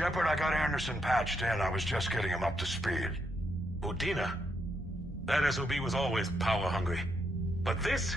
Shepard, I got Anderson patched in. I was just getting him up to speed. Udina? That SOB was always power-hungry. But this?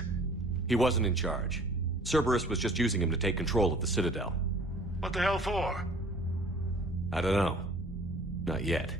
He wasn't in charge. Cerberus was just using him to take control of the Citadel. What the hell for? I don't know. Not yet.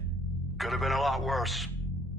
Could have been a lot worse.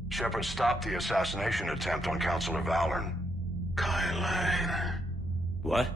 Shepard stopped the assassination attempt on Councilor Valorn. Kai Lang. What?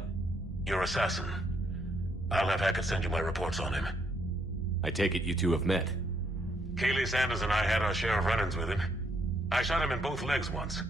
Your assassin. I'll have Hackett send you my reports on him. I take it you two have met. Kaylee Sanders and I had our share of run-ins with him. I shot him in both legs once.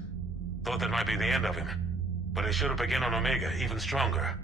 Thought that might be the end of him. But he should have begun on Omega, even stronger.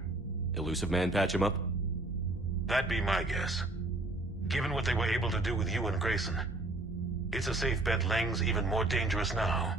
Elusive Man patch him up? That'd be my guess. Given what they were able to do with you and Grayson. It's a safe bet Lang's even more dangerous now.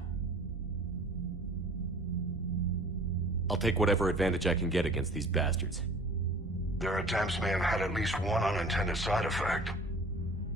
I'll take whatever advantage I can get against these bastards. Their attempts may have had at least one unintended side effect.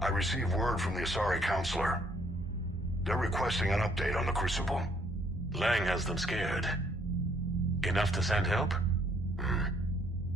I received word from the Asari Councilor. They're requesting an update on the Crucible. Lang has them scared. Enough to send help?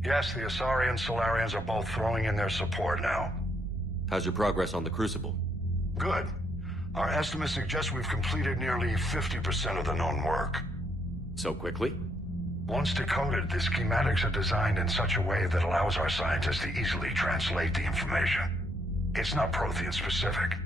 Yes, the Asari and Solarians are both throwing in their support now. How's your progress on the Crucible? Good. Our estimates suggest we've completed nearly 50% of the known work. So quickly? Once decoded, the schematics are designed in such a way that allows our scientists to easily translate the information. It's not Prothean specific.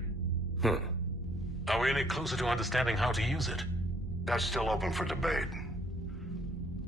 Are we any closer to understanding how to use it? That's still open for debate.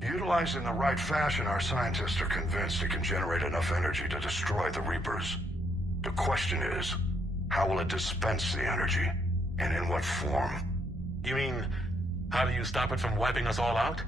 Utilized in the right fashion, our scientists are convinced it can generate enough energy to destroy the Reapers. The question is, how will it dispense the energy, and in what form? You mean, how do you stop it from wiping us all out?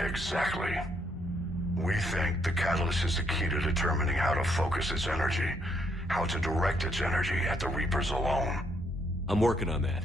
Exactly. We think the catalyst is the key to determining how to focus its energy, how to direct its energy at the Reapers alone. I'm working on that.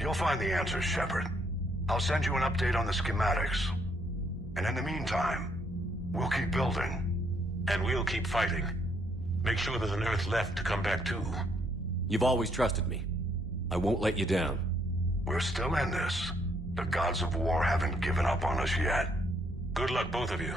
You'll find the answers, Shepard. I'll send you an update on the schematics. And in the meantime, we'll keep building. And we'll keep fighting. Make sure there's an Earth left to come back to. You've always trusted me. I won't let you down. We're still in this. The gods of war haven't given up on us yet. Good luck, both of you.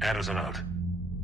Anderson out.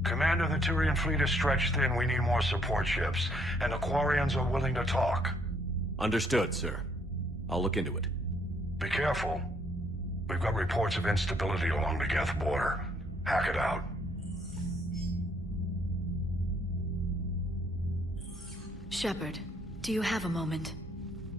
Commander, the Turian fleet is stretched thin. We need more support ships. And the Quarians are willing to talk. Understood, sir. I'll look into it. Be careful. We've got reports of instability along the Geth border. Hack it out. Shepard, do you have a moment?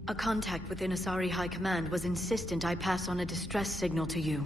A contact within Asari High Command was insistent I pass on a distress signal to you.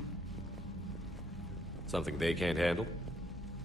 Something they can't handle?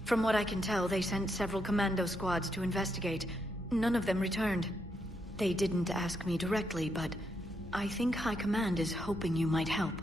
From what I can tell, they sent several commando squads to investigate. None of them returned. They didn't ask me directly, but I think High Command is hoping you might help.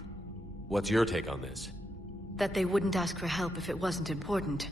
What's your take on this? That they wouldn't ask for help if it wasn't important.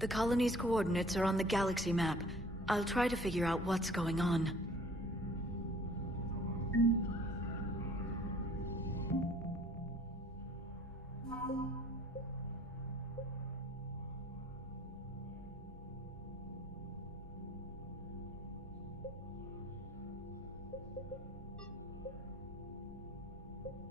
The colony's coordinates are on the galaxy map. I'll try to figure out what's going on.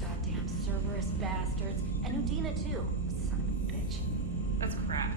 Goddamn Cerberus bastards. And Udina too. Son of a bitch. That's crap.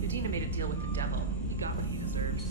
Udina made a deal with the devil. He got what he deserved.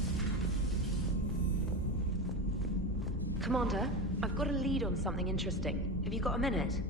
Commander, I've got a lead on something interesting. Have you got a minute?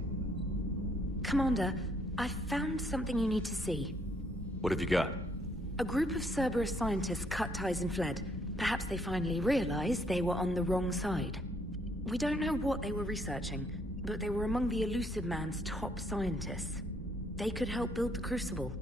Commander, I've found something you need to see. What have you got? A group of Cerberus scientists cut ties and fled. Perhaps they finally realized they were on the wrong side. We don't know what they were researching, but they were among the Elusive Man's top scientists. They could help build the Crucible.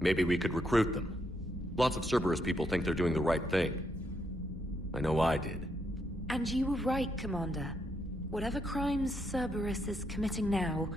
Maybe we could recruit them. Lots of Cerberus people think they're doing the right thing. I know I did. And you were right, Commander. Whatever crimes Cerberus is committing now...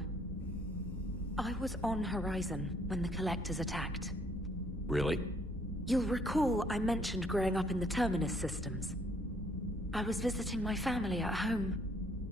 I was on Horizon when the Collectors attacked. Really? You'll recall I mentioned growing up in the Terminus systems. I was visiting my family at home.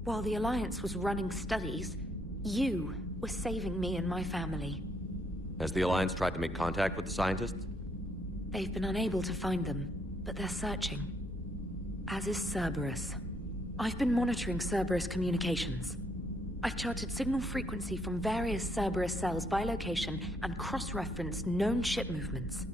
While the Alliance was running studies, you were saving me and my family. Has the Alliance tried to make contact with the scientists? They've been unable to find them, but they're searching. As is Cerberus. I've been monitoring Cerberus communications. I've charted signal frequency from various Cerberus cells by location and cross-referenced known ship movements.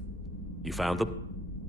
You found them?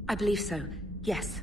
I believe so, yes.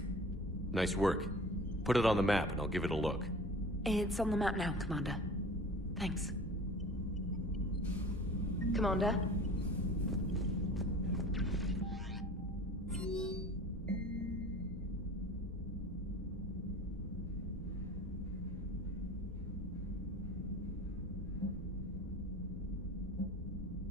Nice work. Put it on the map and I'll give it a look. It's on the map now, Commander. Thanks. Commander?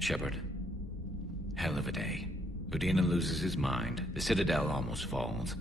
Shepard. Hell of a day. Udina loses his mind, the Citadel almost falls,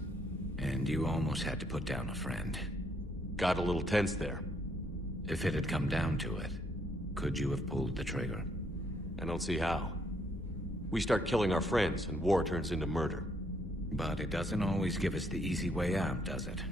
and you almost had to put down a friend. Got a little tense there. If it had come down to it, could you have pulled the trigger? I don't see how. We start killing our friends, and war turns into murder. But it doesn't always give us the easy way out, does it?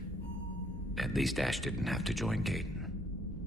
At least Ash didn't have to join Gaten.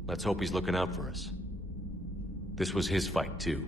Let's hope he's looking out for us. This was his fight, too.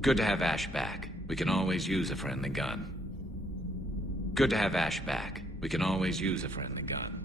Good to have Ash back. We can always use a friendly gun. Good to have Ash back. We can always use a friendly gun.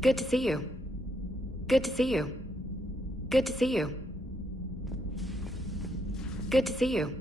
Good to see you. Good to see you. Good to see you. Good to see you.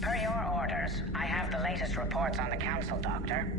Per your orders, I have the latest reports on the Council, Doctor.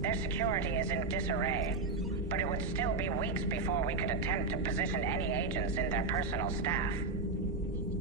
Their security is in disarray, but it would still be weeks before we could attempt to position any agents in their personal staff.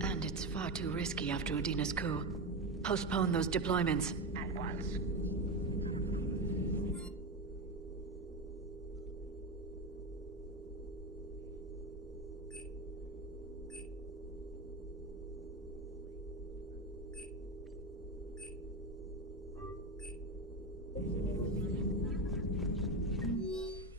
And it's far too risky after Udina's coup. Postpone those deployments. At once.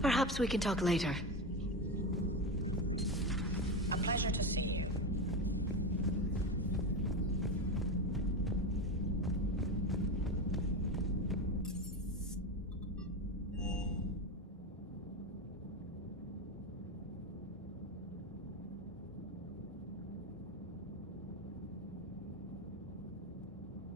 Perhaps we can talk later. A pleasure to see you.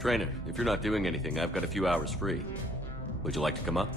Trainer, if you're not doing anything, I've got a few hours free. Would you like to come up?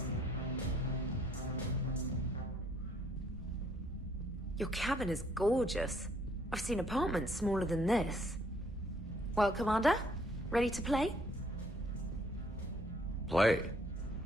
Your cabin is gorgeous. I've seen apartments smaller than this. Well, Commander, ready to play? Play.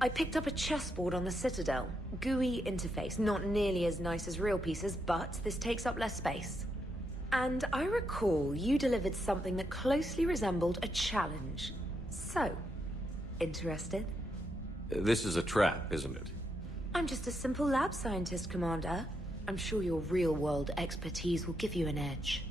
I picked up a chessboard on the Citadel. GUI interface, not nearly as nice as real pieces, but this takes up less space. And I recall you delivered something that closely resembled a challenge. So, interested? This is a trap, isn't it? I'm just a simple lab scientist, Commander. I'm sure your real-world expertise will give you an edge.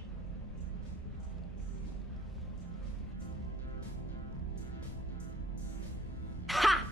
Ha!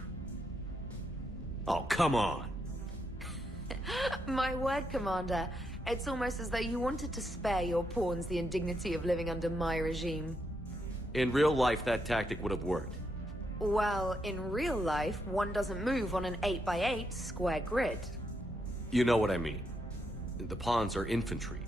Oh, come on! My word, Commander. It's almost as though you wanted to spare your pawns the indignity of living under my regime. In real life, that tactic would have worked. Well, in real life, one doesn't move on an 8x8 square grid. You know what I mean. The pawns are infantry.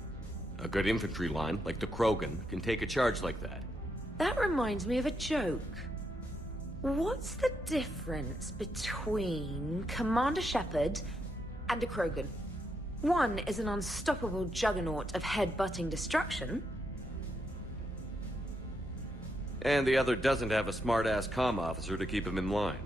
A good infantry line, like the Krogan, can take a charge like that. That reminds me of a joke. What's the difference between Commander Shepard and a Krogan? One is an unstoppable juggernaut of head-butting destruction. And the other doesn't have a smart-ass comm officer to keep him in line.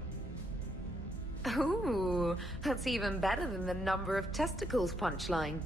Ooh, that's even better than the number of testicles punchline.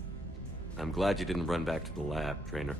I'm glad you didn't run back to the lab, Trainer.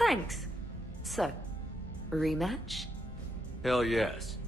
Thanks. So, rematch? Hell yes.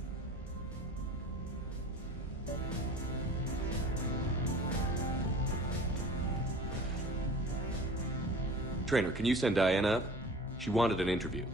Trainer, can you send Diana up? She wanted an interview.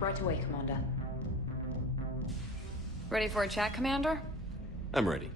Right away, Commander. Ready for a chat, Commander? I'm ready.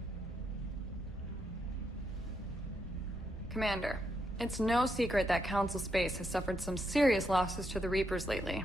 Commander, it's no secret that Council Space has suffered some serious losses to the Reapers lately.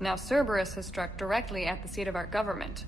Now Cerberus has struck directly at the seat of our government.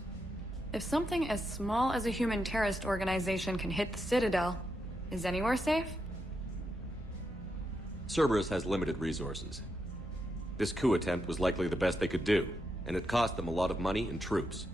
If something as small as a human terrorist organization can hit the Citadel, is anywhere safe? Cerberus has limited resources. This coup attempt was likely the best they could do, and it cost them a lot of money and troops.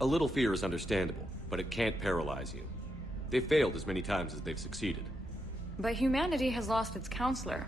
A little fear is understandable, but it can't paralyze you. They've failed as many times as they've succeeded. But humanity has lost its counselor.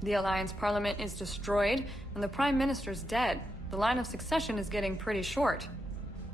The Alliance Parliament is destroyed, and the Prime Minister's dead. The line of succession is getting pretty short.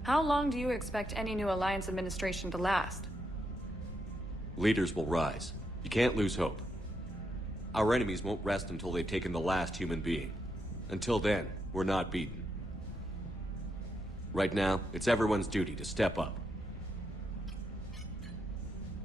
How long do you expect any new Alliance administration to last? Leaders will rise. You can't lose hope. Our enemies won't rest until they've taken the last human being. Until then, we're not beaten. Right now, it's everyone's duty to step up.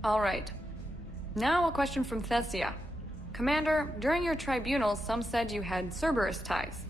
All right. Now a question from Thessia. Commander, during your tribunal, some said you had Cerberus ties.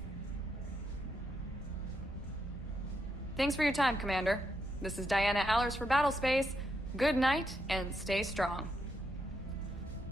Thanks for your time, Commander. This is Diana Allers for Battlespace. Good night, and stay strong.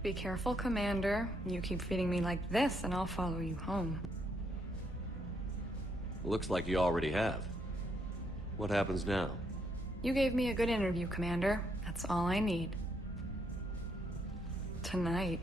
Be careful, Commander. You keep feeding me like this, and I'll follow you home. Looks like you already have. What happens now? You gave me a good interview, Commander. That's all I need. Tonight.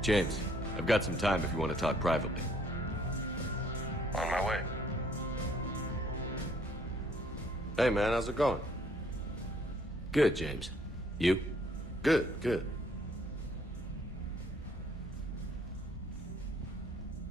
James, I've got some time if you want to talk privately. On my way. Hey man, how's it going? Good, James. You? Good.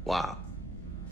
Wow.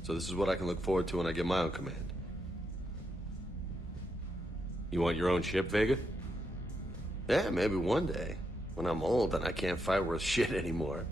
So this is what I can look forward to when I get my own command. You want your own ship, Vega? Yeah, maybe one day. When I'm old and I can't fight worth shit anymore.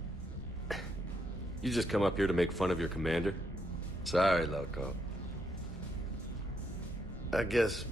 You just come up here to make fun of your commander? Sorry, Loco. I guess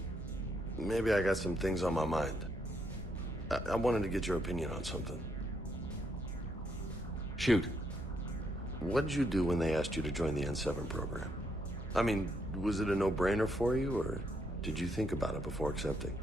maybe I got some things on my mind. I wanted to get your opinion on something. Shoot. What'd you do when they asked you to join the N7 program? I mean, was it a no-brainer for you, or did you think about it before accepting?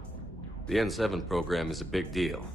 The N7 program is a big deal,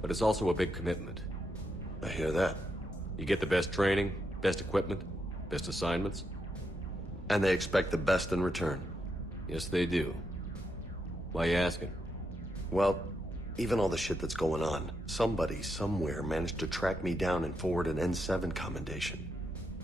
but it's also a big commitment. I hear that. You get the best training, best equipment, best assignments. And they expect the best in return. Yes, they do. Why you asking? Well, even all the shit that's going on, somebody somewhere managed to track me down and forward an N7 commendation.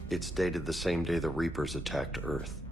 It's dated the same day the Reapers attacked Earth.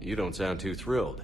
You don't sound too thrilled.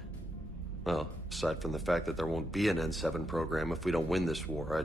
Well, aside from the fact that there won't be an N7 program if we don't win this war,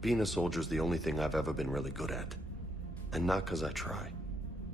being a soldier's the only thing I've ever been really good at. And not because I try.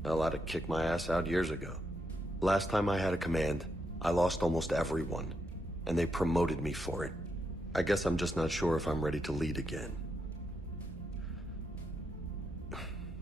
Hell, I'd have kicked my ass out years ago. Last time I had a command, I lost almost everyone, and they promoted me for it. I guess I'm just not sure if I'm ready to lead again.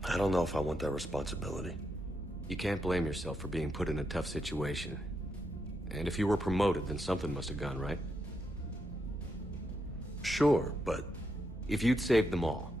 I don't know if I want that responsibility. You can't blame yourself for being put in a tough situation. And if you were promoted, then something must have gone right. Sure, but... If you'd saved them all,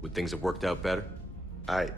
would things have worked out better? I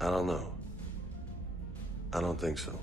don't know. I don't think so.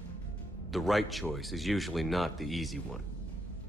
The right choice is usually not the easy one.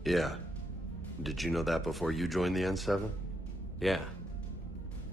Yeah. Did you know that before you joined the N7? Yeah.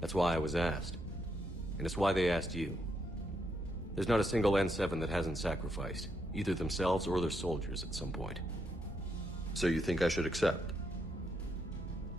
That's why I was asked. And it's why they asked you. There's not a single N7 that hasn't sacrificed, either themselves or their soldiers at some point. So you think I should accept?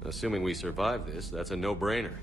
Assuming we survive this, that's a no-brainer.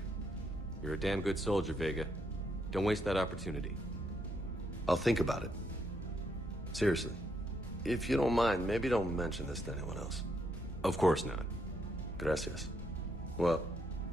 You're a damn good soldier, Vega. Don't waste that opportunity. I'll think about it. Seriously. If you don't mind, maybe don't mention this to anyone else. Of course not. Gracias. Well,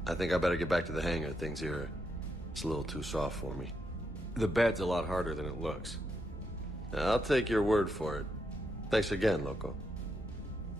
I think I better get back to the hangar. Things here, it's a little too soft for me. The bed's a lot harder than it looks. I'll take your word for it. Thanks again, Loco.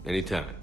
Anytime.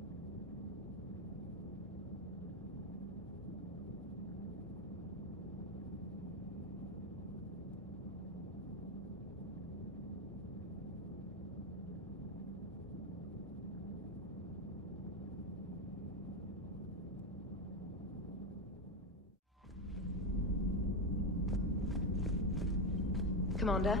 Commander?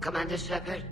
Commander Shepard,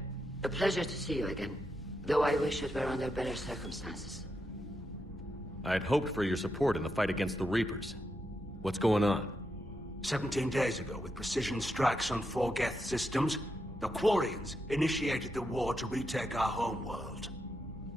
a pleasure to see you again, though I wish it were under better circumstances. I had hoped for your support in the fight against the Reapers. What's going on? 17 days ago, with precision strikes on 4 Geth systems, the Quarians initiated the war to retake our homeworld.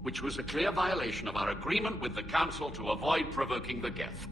Which was a clear violation of our agreement with the Council to avoid provoking the Geth.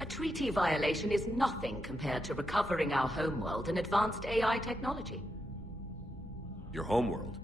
A treaty violation is nothing compared to recovering our homeworld and advanced AI technology. Your homeworld?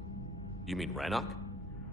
You mean Rannoch?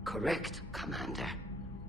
Correct, Commander.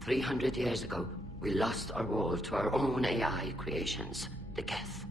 300 years ago, we lost our world to our own AI creations, the Geth.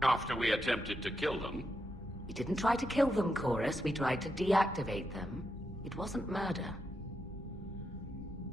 After we attempted to kill them? We didn't try to kill them, Chorus. We tried to deactivate them. It wasn't murder.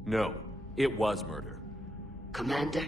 No, it was murder. Commander,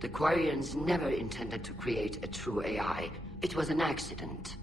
the Quarians never intended to create a true AI. It was an accident.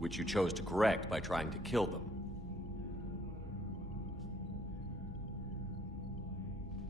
Which you chose to correct by trying to kill them.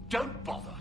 Don't bother.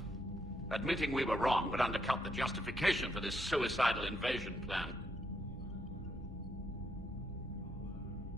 Admitting we were wrong would undercut the justification for this suicidal invasion plan.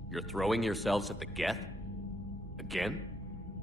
You're throwing yourselves at the Geth? Again?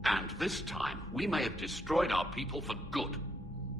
And this time, we may have destroyed our people for good.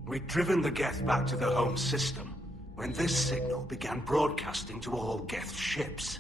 We'd driven the Geth back to the home system, when this signal began broadcasting to all Geth ships.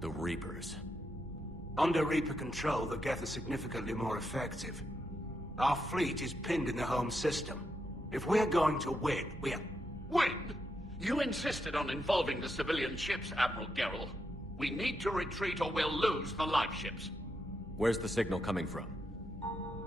The Reapers. Under Reaper control, the Geth are significantly more effective. Our fleet is pinned in the home system. If we're going to win, we're... Win? You insisted on involving the civilian ships, Admiral Gerrel. We need to retreat or we'll lose the live ships. Where's the signal coming from?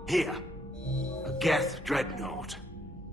Here. A Geth dreadnought.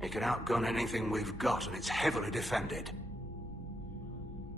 It can outgun anything we've got, and it's heavily defended.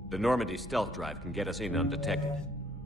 The Normandy stealth drive can get us in undetected.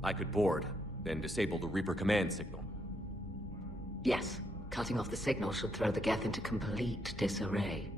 I could board, then disable the Reaper command signal. Yes. Cutting off the signal should throw the Geth into complete disarray.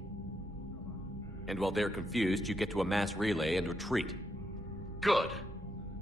And while they're confused, you get to a mass relay and retreat. Good.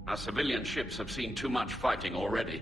Our civilian ships have seen too much fighting already.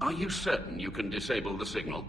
Are you certain you can disable the signal?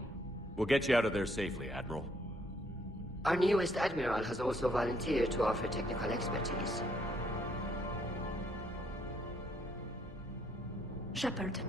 We'll get you out of there safely, Admiral. Our newest Admiral has also volunteered to offer technical expertise. Shepard.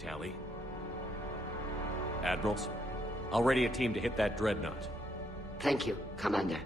Tali. Admirals, I'll ready a team to hit that dreadnought. Thank you, Commander.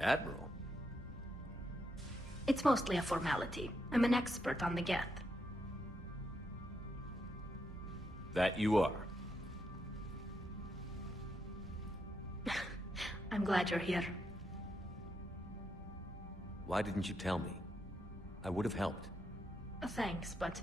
Admiral? It's mostly a formality. I'm an expert on the Geth. That you are. I'm glad you're here. Why didn't you tell me? I would have helped. Thanks, but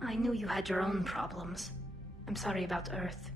I knew you had your own problems. I'm sorry about Earth.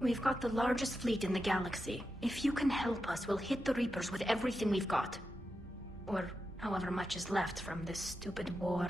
We've got the largest fleet in the galaxy. If you can help us, we'll hit the Reapers with everything we've got. Or however much is left from this stupid war.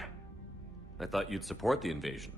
I thought you'd support the invasion.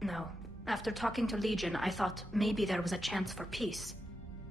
No. After talking to Legion, I thought maybe there was a chance for peace.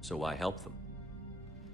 So why help them?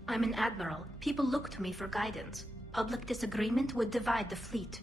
I'm an admiral. People look to me for guidance. Public disagreement would divide the fleet.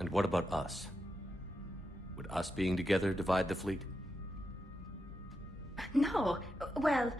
And what about us? Would us being together divide the fleet? No. Well,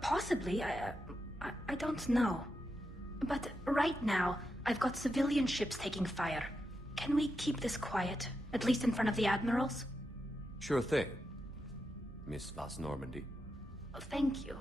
possibly. I don't know. But right now, I've got civilian ships taking fire. Can we keep this quiet? At least in front of the admirals? Sure thing, Miss Vas Normandy. Thank you.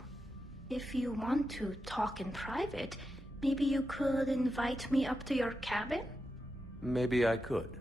If you want to talk in private, maybe you could invite me up to your cabin? Maybe I could.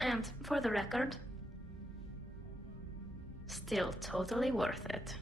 And for the record, still totally worth it.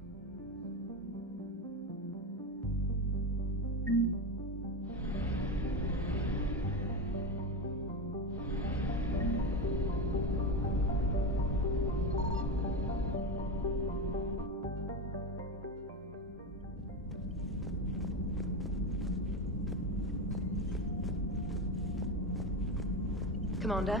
Commander?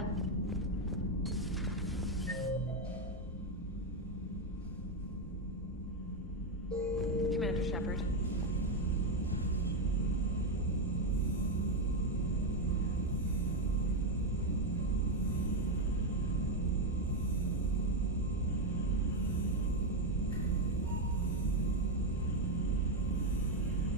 Commander Shepard.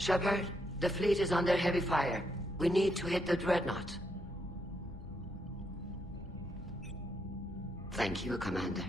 Shepard, the fleet is under heavy fire. We need to hit the dreadnought. Thank you, Commander.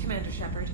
Commander Shepard.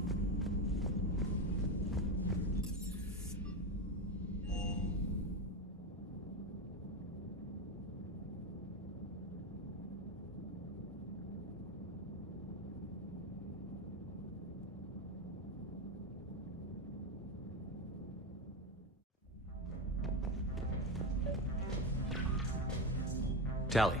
Tali,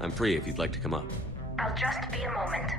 I'm free if you'd like to come up. I'll just be a moment.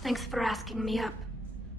Thanks for asking me up.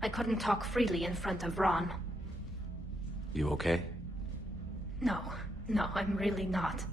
I couldn't talk freely in front of Ron. You okay? No, No, I'm really not.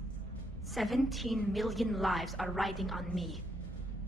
17 million lives are riding on me.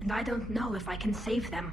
And I don't know if I can save them.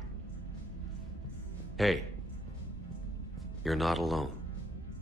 Hey. You're not alone.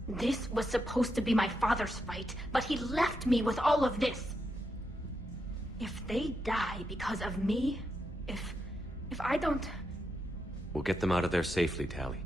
This was supposed to be my father's fight, but he left me with all of this. If they die because of me, if I don't... We'll get them out of there safely, Tali.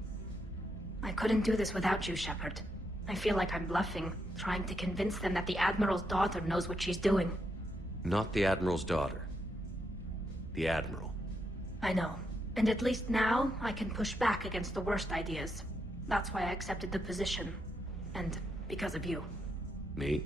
I couldn't do this without you, Shepard. I feel like I'm bluffing, trying to convince them that the Admiral's daughter knows what she's doing. Not the Admiral's daughter. The Admiral. I know. And at least now, I can push back against the worst ideas. That's why I accepted the position. And because of you. Me?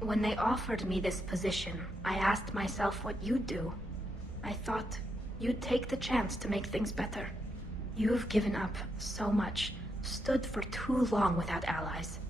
When they offered me this position, I asked myself what you'd do. I thought you'd take the chance to make things better. You've given up so much, stood for too long without allies.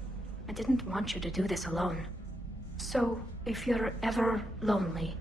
I didn't want you to do this alone. So, if you're ever lonely,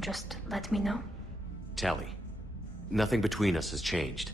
just let me know. Tali, nothing between us has changed.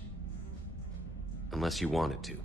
Unless you wanted to.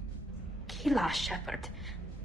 Keelah, Shepard.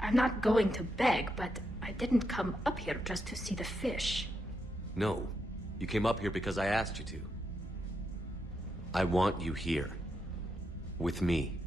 I'm not going to beg, but I didn't come up here just to see the fish. No, you came up here because I asked you to. I want you here. With me.